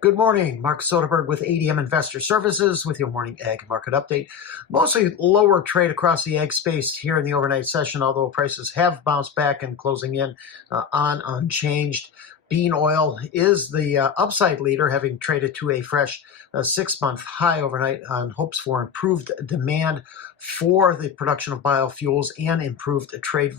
Good morning. Mark Soderberg with ADM Investor Services with your morning ag market update. Mostly lower trade across the ag space here in the overnight session, although prices have bounced back and closing in on unchanged. Bean oil is the upside leader, having traded to a fresh 6-month high overnight on hopes for improved demand for the production of biofuels and improved trade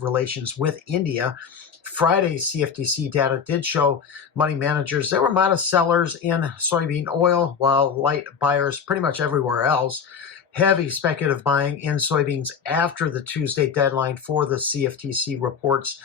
relations with India. Friday's CFTC data did show money managers, there were modest sellers in soybean oil, while light buyers pretty much everywhere else. Heavy speculative buying in soybeans after the Tuesday deadline for the CFTC reports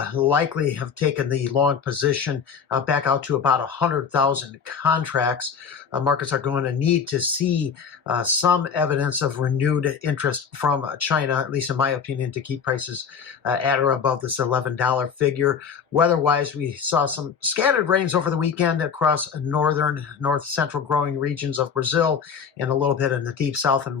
likely have taken the long position back out to about 100,000 contracts. Markets are going to need to see some evidence of renewed interest from China, at least in my opinion, to keep prices at or above this $11 figure. Weather-wise, we saw some scattered rains over the weekend across northern, north-central growing regions of Brazil and a little bit in the deep south and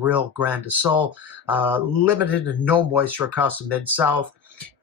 Rio Grande do Sul. Limited and no moisture across the mid-south.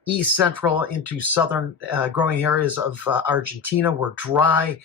East central into southern growing areas of Argentina were dry.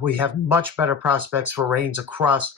We have much better prospects for rains across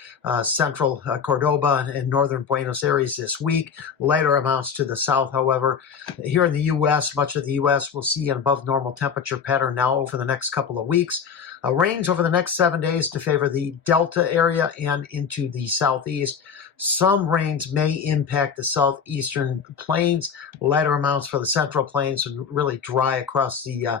central Cordoba and northern Buenos Aires this week. Lighter amounts to the south, however. Here in the U.S., much of the U.S. will see an above normal temperature pattern now over the next couple of weeks. Rains over the next 7 days to favor the Delta area and into the southeast. Some rains may impact the southeastern plains, lighter amounts for the central plains, and really dry across the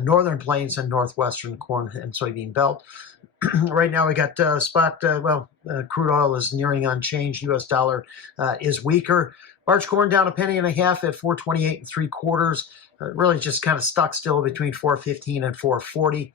northern plains and northwestern corn and soybean belt. Right now we got crude oil is nearing unchanged. U.S. dollar is weaker. March corn down 1.5 pennies at 4.28 3/4. Really just kind of stuck still between 4.15 and 4.40.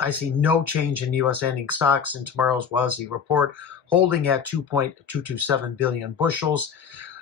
I see no change in U.S. ending stocks in tomorrow's WASDE report, holding at 2.227 billion bushels.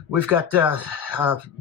We've got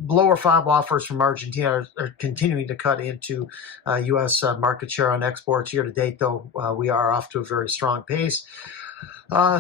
lower FOB offers from Argentina are continuing to cut into U.S. market share on exports. Year to date, though, we are off to a very strong pace.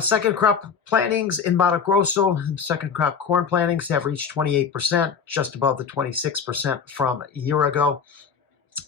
Second crop plantings in Mato Grosso, second crop corn plantings have reached 28%, just above the 26% from a year ago.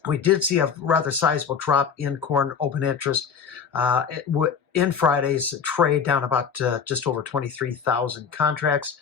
We did see a rather sizable drop in corn open interest in Friday's trade, down about just over 23,000 contracts.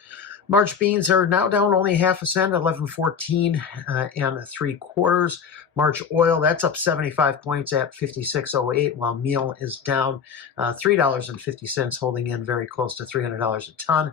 March beans are now down only 0.5 cent, 11.14 and 3/4. March oil, that's up 75 points at 56.08, while meal is down $3.50, holding in very close to $300 a ton.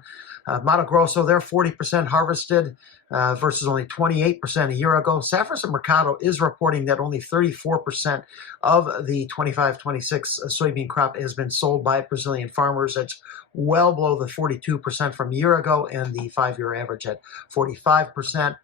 Mato Grosso, they're 40% harvested versus only 28% a year ago. Saffron and Mercado is reporting that only 34% of the 25-26 soybean crop has been sold by Brazilian farmers. That's well below the 42% from a year ago and the 5-year average at 45%.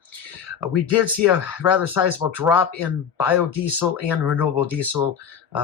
We did see a rather sizable drop in biodiesel and renewable diesel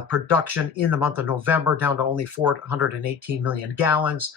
production in the month of November, down to only 418 million gallons.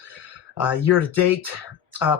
Year to date,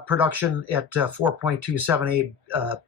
production at 4.278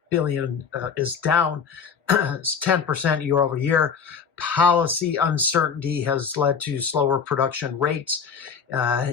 billion is down 10% year over year. Policy uncertainty has led to slower production rates.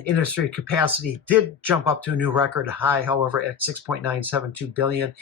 Industry capacity did jump up to a new record high, however, at 6.972 billion.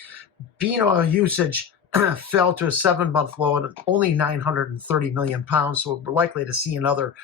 Bean oil usage fell to a 7-month low at only 930 million pounds, so we're likely to see another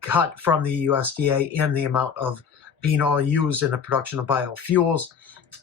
cut from the USDA in the amount of bean oil used in the production of biofuels.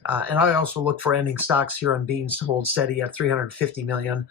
And I also look for ending stocks here on beans to hold steady at 350 million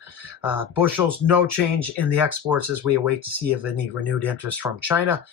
bushels. No change in the exports as we await to see if any renewed interest from China.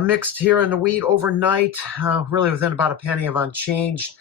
Mixed here in the wheat overnight, really within about 1 penny of unchanged.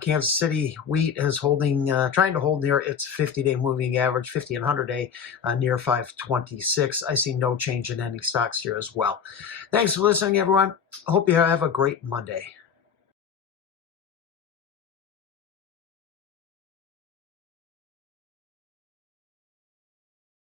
Kansas City wheat is trying to hold near its 50-day moving average, 50 and 100-day near 526. I see no change in ending stocks here as well. Thanks for listening, everyone. I hope you have a great Monday.